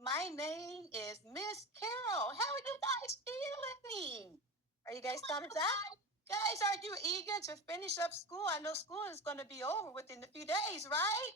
My name is Miss Carol. How are you guys feeling? Are you guys thumbs up? Guys, are you eager to finish up school? I know school is going to be over within a few days, right?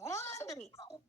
Wonderful.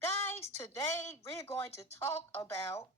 Guys, today we're going to talk about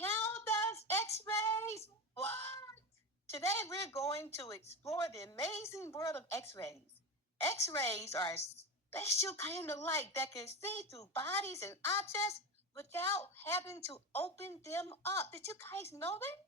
how does X-rays work? Today we're going to explore the amazing world of X-rays. X-rays are a special kind of light that can see through bodies and objects without having to open them up. Did you guys know that?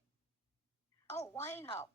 Oh, wow.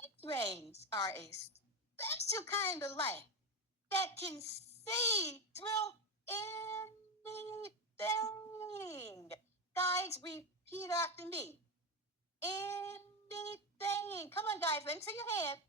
X-rays are a special kind of light that can see through anything. Guys, repeat after me. Anything. Come on, guys, let me see your hand.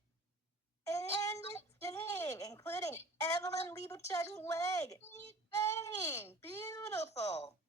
Anything, including Evelyn Lieberchuck's leg. Anything. Beautiful.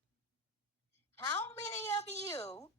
How many of you,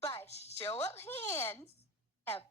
by show of hands, have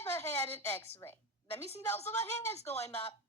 ever had an X-ray? Let me see those little hands going up.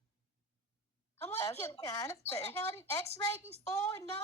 Come on, kids. Ever had an X-ray before? No?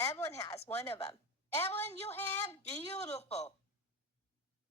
Evelyn has one of them. Evelyn, you have? Beautiful.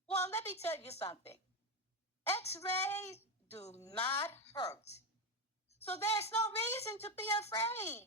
Well, let me tell you something. X-rays do not hurt. So there's no reason to be afraid.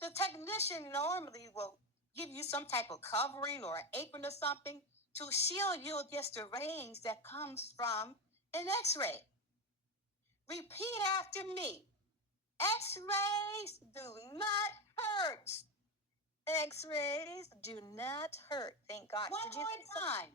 The technician normally will give you some type of covering or an apron or something to shield you against the rays that comes from an X-ray. Repeat after me. X-rays do not hurt. X-rays do not hurt. Thank God. One more time.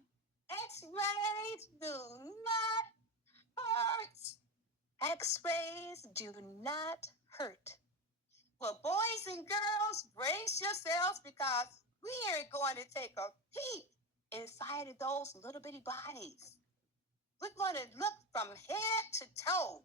X-rays do not hurt. X-rays do not hurt. Well, boys and girls, brace yourselves because we are going to take a peek inside of those little bitty bodies. We're going to look from head to toe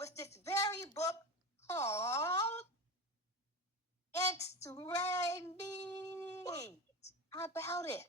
with this very book called X-Ray Me. How about it?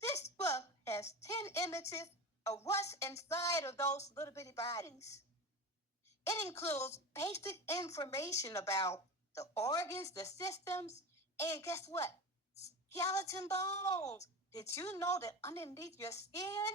This book has 10 images of what's inside of those little bitty bodies. It includes basic information about the organs, the systems, and guess what? Skeleton bones. Did you know that underneath your skin,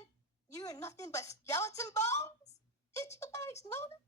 you are nothing but skeleton bones? Did you guys know that?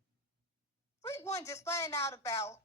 We're going to find out about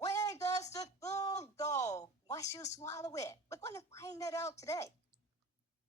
where does the food go once you swallow it. We're going to find that out today.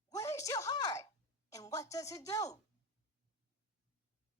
Where's your heart? And what does it do?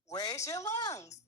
Where's your lungs?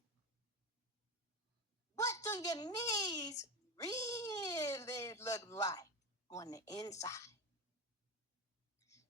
What do your knees really look like on the inside?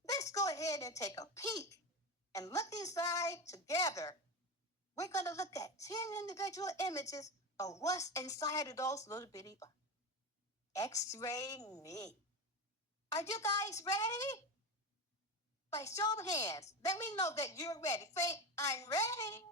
Let's go ahead and take a peek and look inside together. We're going to look at 10 individual images of what's inside of those little bitty bodies. X-ray me. Are you guys ready? By show of hands, let me know that you're ready. Say, I'm ready.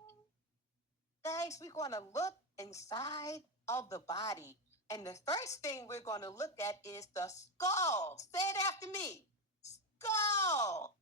Guys, we're going to look inside of the body. And the first thing we're going to look at is the skull. Say it after me. Skull.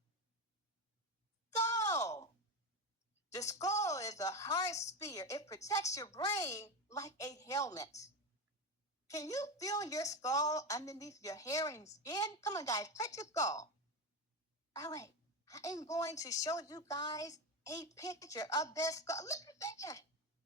Skull. The skull is a hard sphere. It protects your brain like a helmet. Can you feel your skull underneath your hair and skin? Come on, guys, touch your skull. All right, I'm going to show you guys a picture of that skull. Look at that.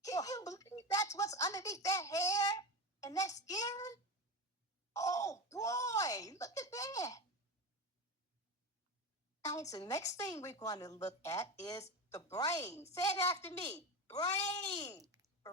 Can you believe that's what's underneath that hair and that skin? Oh, boy, look at that. Now, the next thing we're going to look at is the brain. Say it after me. Brain.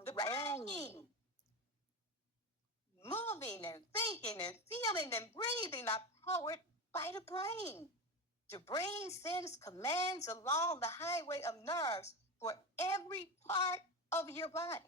The brain. Moving and thinking and feeling and breathing are powered by the brain. The brain sends commands along the highway of nerves for every part of your body.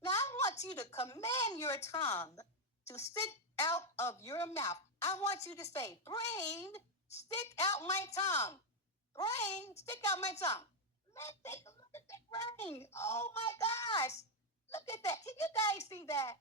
Now, I want you to command your tongue to stick out of your mouth. I want you to say, brain, stick out my tongue. Brain, stick out my tongue. Let's take a look at that brain. Oh, my gosh. Look at that. Can you guys see that?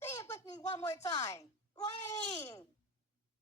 Say it with me one more time. Brain.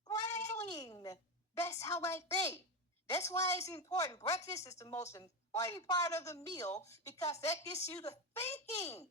Brain. That's how I think. That's why it's important. Breakfast is the most important part of the meal because that gets you to thinking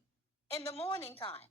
in the morning time.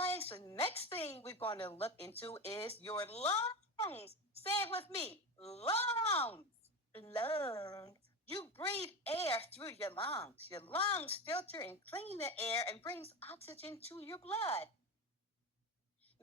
Okay, so next thing we're going to look into is your lungs. Say it with me. Lungs. Lungs. You breathe air through your lungs. Your lungs filter and clean the air and brings oxygen to your blood.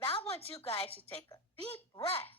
Now I want you guys to take a deep breath.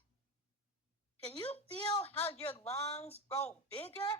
Can you feel how your lungs grow bigger?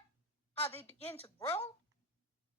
How they begin to grow?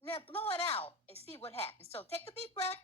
Now blow it out and see what happens. So take a deep breath,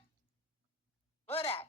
blow it out.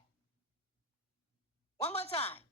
One more time.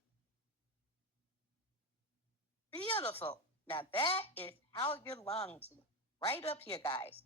Beautiful. Now that is how your lungs look. Right up here, guys.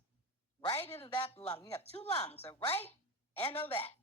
Right in the left lung. You have two lungs, a right and a left.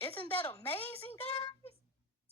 Isn't that amazing, guys?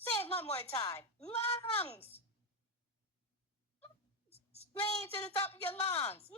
Say it one more time. Lungs. Scream to the top of your lungs.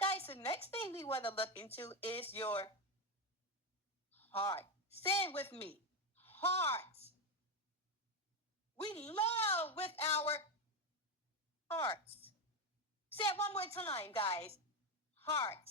Guys, the next thing we want to look into is your heart. Say it with me. Heart. We love with our hearts. Say it one more time, guys. Heart.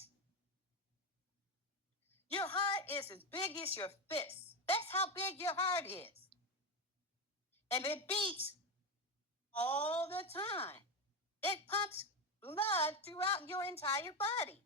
Your heart is as big as your fist. That's how big your heart is. And it beats all the time. It pumps blood throughout your entire body.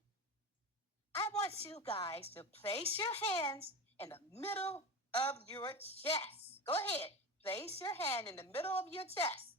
I want you guys to place your hands in the middle of your chest. Go ahead. Place your hand in the middle of your chest.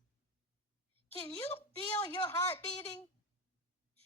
Can you feel your heart beating?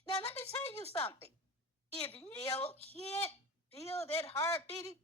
Now, let me tell you something. If you can't feel that heart beating,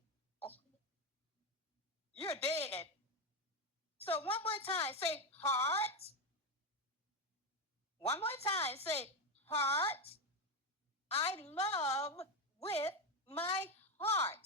you're dead. So, one more time, say heart. One more time, say heart. I love with my heart.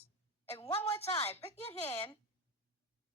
And one more time, put your hand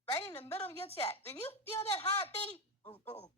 right in the middle of your chest. Do you feel that heart beating? Boo, boo,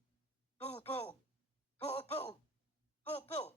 boo, boo, boo, boo, boo, boo.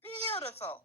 Beautiful.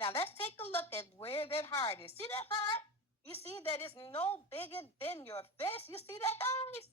Now let's take a look at where that heart is. See that heart? You see that it's no bigger than your fist? You see that, guys?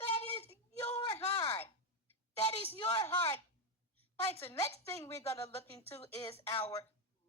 That is your heart. That is your heart. Right, so next thing we're going to look into is our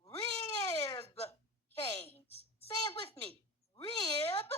rib cage. Say it with me. Rib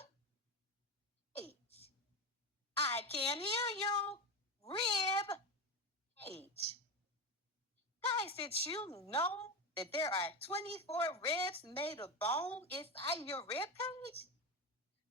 cage. I can't hear you. Rib cage. Guys, did you know that there are 24 ribs made of bone inside your rib cage?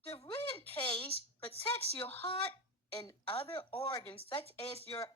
The rib cage protects your heart and other organs such as your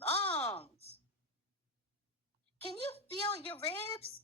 lungs. Can you feel your ribs?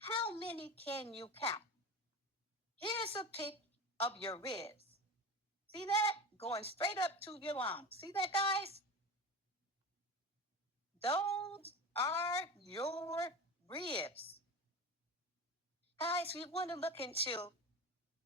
How many can you count? Here's a pic of your ribs. See that? Going straight up to your lungs. See that, guys? Those are your ribs. Guys, we want to look into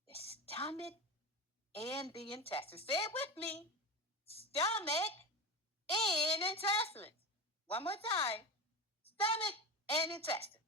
the stomach and the intestines. Say it with me. Stomach and intestines. One more time. Stomach and intestines.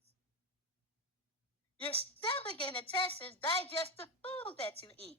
Your stomach and intestines digest the food that you eat.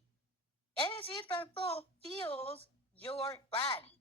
Energy from food fuels your body.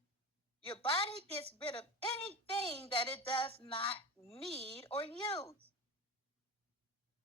Your body gets rid of anything that it does not need or use.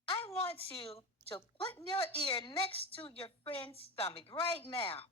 I want you to put your ear next to your friend's stomach right now.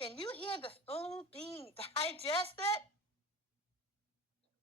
Can you hear the food being digested?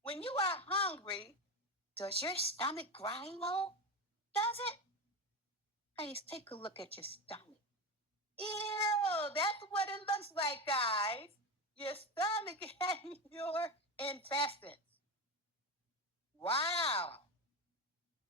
When you are hungry, does your stomach grumble? Does it? Guys, take a look at your stomach. Ew, that's what it looks like, guys. Your stomach and your intestines. Wow.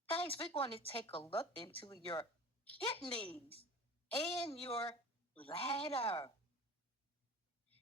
Guys, we're going to take a look into your kidneys and your bladder.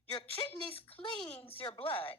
Your kidneys cleans your blood.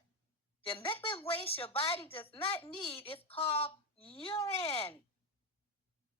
The liquid waste your body does not need is called urine.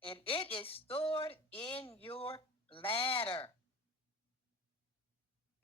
And it is stored in your bladder.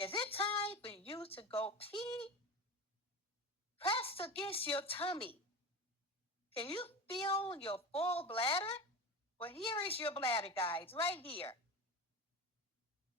Is it time for you to go pee? Press against your tummy. Can you feel your full bladder? Well, here is your bladder, guys, right here.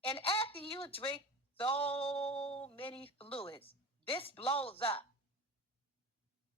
And after you drink so many fluids. This blows up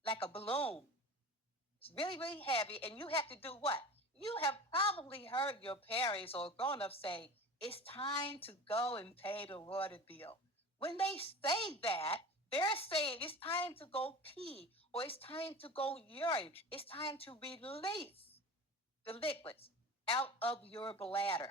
like a balloon. It's really, really heavy, and you have to do what? You have probably heard your parents or grown-ups say, it's time to go and pay the water bill. When they say that, they're saying it's time to go pee, or it's time to go urine. It's time to release the liquids out of your bladder.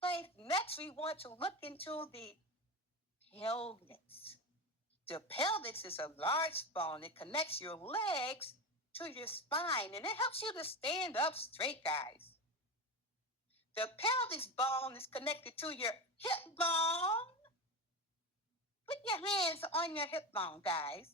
But next, we want to look into the pelvis. The pelvis is a large bone. It connects your legs to your spine, and it helps you to stand up straight, guys. The pelvis bone is connected to your hip bone. Put your hands on your hip bone, guys.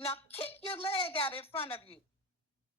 Now kick your leg out in front of you.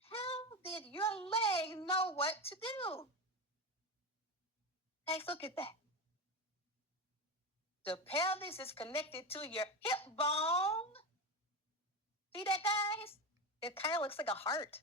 How did your leg know what to do? Guys, look at that. The pelvis is connected to your hip bone. See that, guys? It kind of looks like a heart,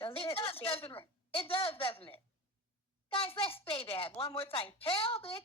doesn't it? It does, doesn't it? It does, doesn't it? Guys, let's say that one more time. Pelvis.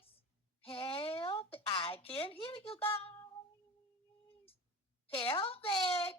Pelvis. I can hear you guys. Pelvis.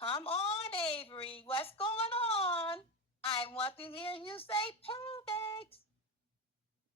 Come on, Avery. What's going on? I want to hear you say pelvis.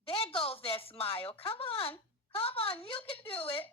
There goes that smile. Come on. Come on. You can do it.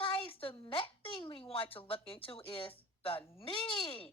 Guys, the next thing we want to look into is the knee.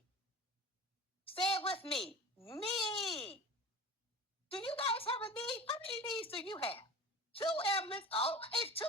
Say it with me. Knee. Do you guys have a knee? How many knees do you have? Two, Evelyn. Oh, it's two.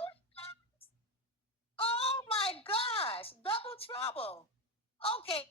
Oh my gosh. Double trouble. Okay.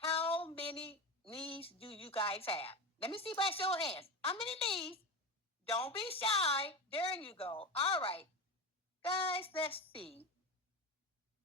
How many knees do you guys have? Let me see by show of hands. How many knees? Don't be shy. There you go. All right. Guys, let's see.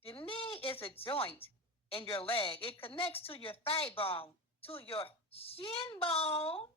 The knee is a joint in your leg. It connects to your thigh bone, to your shin bone.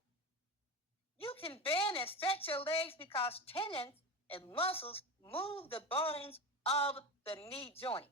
You can bend and stretch your legs because tendons and muscles move the bones of the knee joint.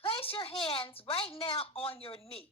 Place your hands right now on your knee.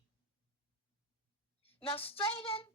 Now straighten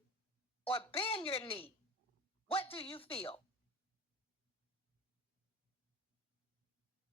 or bend your knee. What do you feel?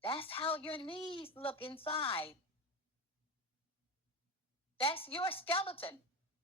That's how your knees look inside. That's your skeleton.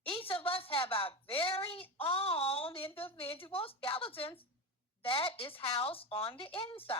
Each of us have our very own individual skeletons that is housed on the inside.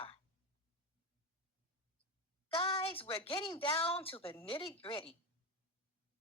Guys, we're getting down to the nitty gritty.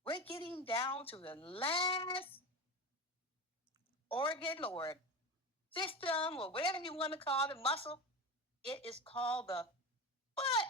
We're getting down to the last organ or system or whatever you want to call it, muscle. It is called the foot.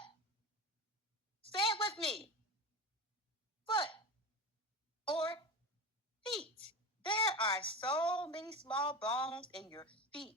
Say it with me. Foot or feet. There are so many small bones in your feet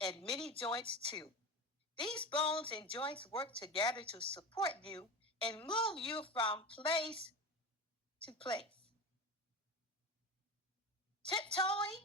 and many joints too. These bones and joints work together to support you and move you from place to place. Tiptoeing,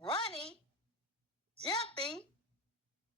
running, jumping.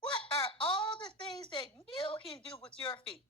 What are all the things that you can do with your feet?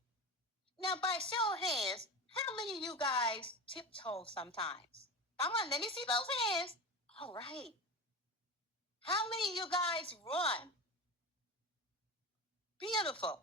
Now, by show of hands, how many of you guys tiptoe sometimes? Come on, let me see those hands. All right. How many of you guys run? Beautiful.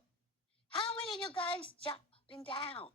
How many of you guys jump up and down?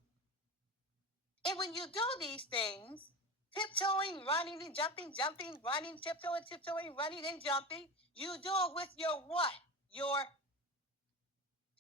And when you do these things, tiptoeing, running, and jumping, jumping, running, tiptoeing, running, and jumping, you do it with your what? Your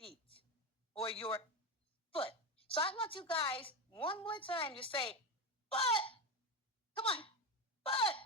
feet or your foot. So I want you guys one more time to say, foot. Come on, foot.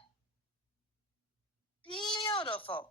Beautiful.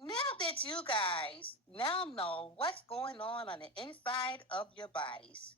Now that you guys now know what's going on the inside of your bodies,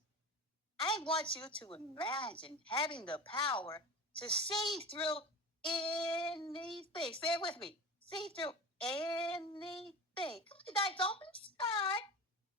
I want you to imagine having the power to see through anything. Say it with me. See through anything. Come on, guys, don't be shy.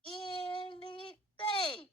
Anything.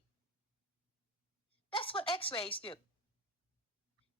That's what x-rays do.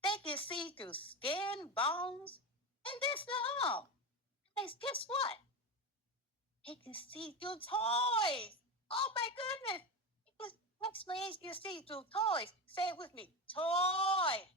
They can see through skin, bones, and that's not all. Guys, guess what? They can see through toys. Oh my goodness. X-rays can see through toys. Say it with me. Toys.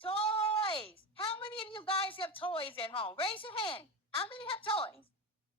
Toys. How many of you guys have toys at home? Raise your hand. How many have toys?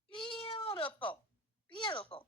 Beautiful. Beautiful.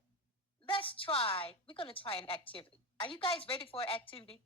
We're going to try an activity. Are you guys ready for an activity?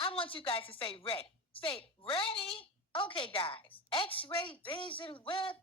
I want you guys to say ready. Say ready. Okay, guys. X-ray vision with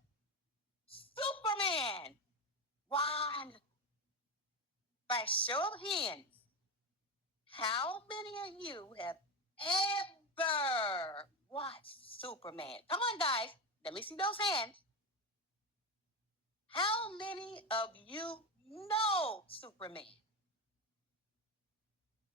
Superman. One. By show of hands, how many of you have ever watched Superman? Come on, guys. Let me see those hands. How many of you know Superman?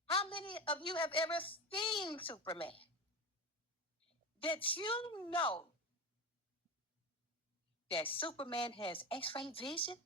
How many of you have ever seen Superman? Did you know that Superman has X-ray vision?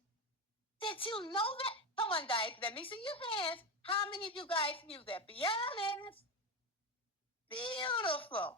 Did you know that? Come on, guys. Let me see your hands. How many of you guys knew that? Be honest. Beautiful.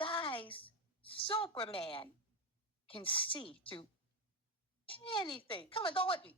Guys, Superman can see through anything. Come on, go with me.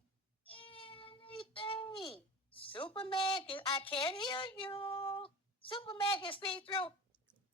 Anything. Superman can, I can't hear you. Superman can see through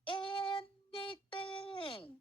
anything.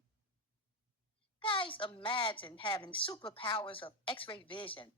Guys, imagine having superpowers of X-ray vision,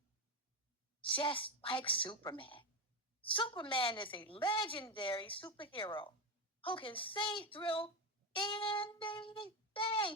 just like Superman. Superman is a legendary superhero who can see through anything.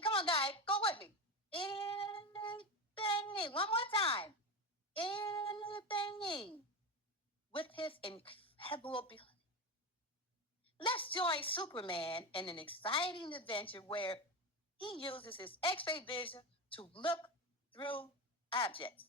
Come on, guys, go with me. Anything. One more time. Anything. With his incredible ability. Let's join Superman in an exciting adventure where he uses his X-ray vision to look through objects.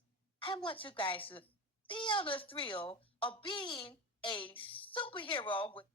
I want you guys to feel the thrill of being a superhero with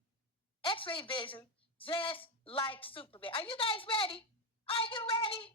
X-ray vision, just like Superman. Are you guys ready? Are you ready?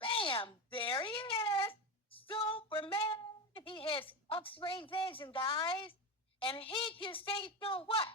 Bam! There he is, Superman. He has X-ray vision, guys, and he can see through what?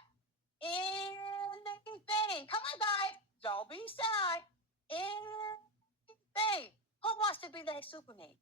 Anything. Come on, guys. Don't be shy. Anything. Who wants to be like Superman?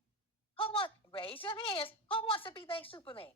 Who wants? Raise your hands. Who wants to be like Superman?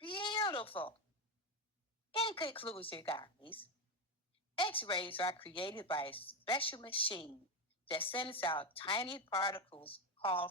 Beautiful. In conclusion, guys, X-rays are created by a special machine that sends out tiny particles called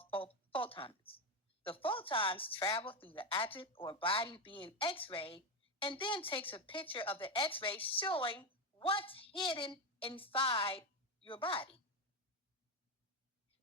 photons. The photons travel through the object or body being X-rayed and then takes a picture of the X-ray showing what's hidden inside your body.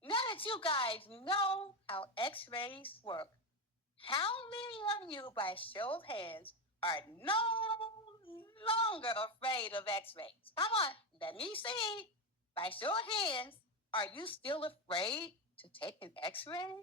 Now that you guys know how X-rays work, how many of you, by show of hands, are no longer afraid of X-rays? Come on, let me see. By show of hands, are you still afraid to take an X-ray?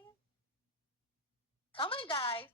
Come on, guys.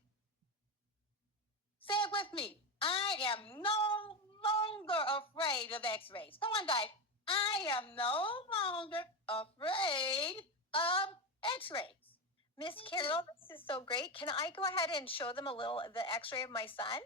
Say it with me. I am no longer afraid of X-rays. Come on, guys. I am no longer afraid of X-rays. Miss Carol, this is so great. Can I go ahead and show them a little of the X-ray of my son?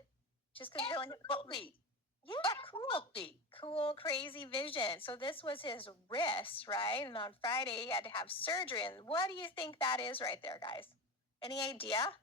Just because Absolutely. Yeah, Absolutely. cool, crazy vision. So this was his wrist, right? And on Friday he had to have surgery. And what do you think that is right there, guys? Any idea?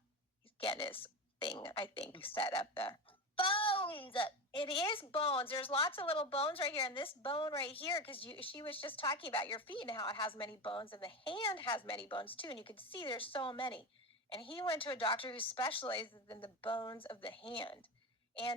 He's getting his thing, I think, set up there. Bones. It is bones. There's lots of little bones right here, and this bone right here, because she was just talking about your feet and how it has many bones, and the hand has many bones too. And you can see there's so many. And he went to a doctor who specializes in the bones of the hand.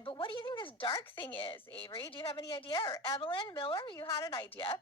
But what do you think this dark thing is, Avery? Do you have any idea? Or Evelyn Miller, you had an idea.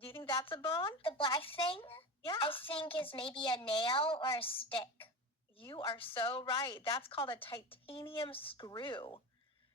Do you think that's a bone? The black thing, Yeah. I think, is maybe a nail or a stick. You are so right. That's called a titanium screw,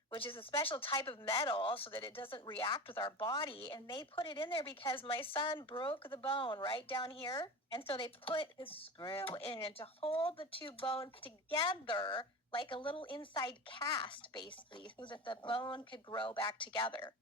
which is a special type of metal so that it doesn't react with our body. And they put it in there because my son broke the bone right down here. And so they put the screw in to hold the two bones together like a little inside cast, basically, so that the bone could grow back together.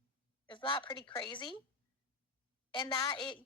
Isn't that pretty crazy? And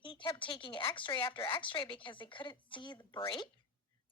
he kept taking x-ray after x-ray because they couldn't see the break,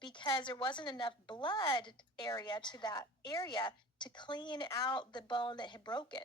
because there wasn't enough blood area to that area to clean out the bone that had broken.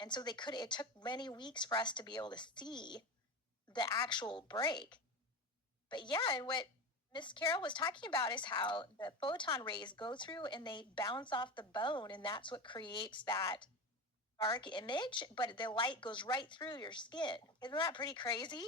And so it took many weeks for us to be able to see the actual break. But yeah, and what Miss Carol was talking about is how the photon rays go through and they bounce off the bone, and that's what creates that dark image, but the light goes right through your skin. Isn't that pretty crazy?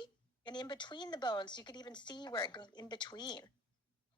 and in between the bones. You could even see where it goes in between.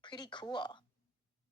Pretty cool.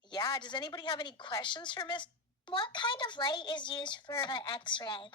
Yeah. Does anybody have any questions for Miss? What kind of light is used for an X-ray?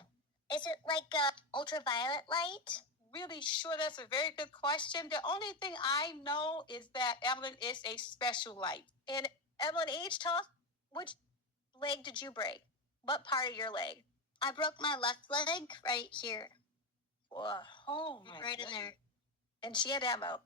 Is it like ultraviolet light? Really sure that's a very good question. The only thing I know is that Evelyn is a special light. And Evelyn H, tell us, which leg did you break? What part of your leg? I broke my left leg right here. Whoa. Oh my Right in goodness. there. And she had to have a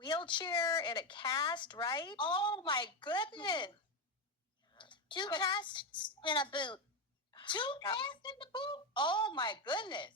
wheelchair and a cast, right? Oh my goodness. 2 casts and a boot. 2 casts in the boot? Oh my goodness.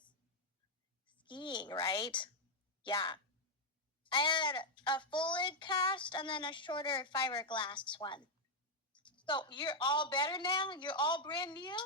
Skiing, right? Yeah. I had a full leg cast and then a shorter fiberglass one. So you're all better now? You're all brand new?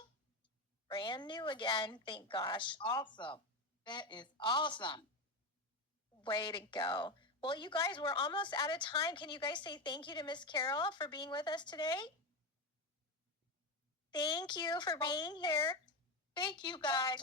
Brand new again, thank gosh. Awesome. That is awesome. Way to go. Well, you guys, we're almost out of time. Can you guys say thank you to Miss Carol for being with us today? Thank you for being here. Thank you guys. Thank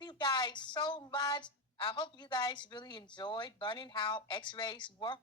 you. You guys so much. I hope you guys really enjoyed learning how X-rays work.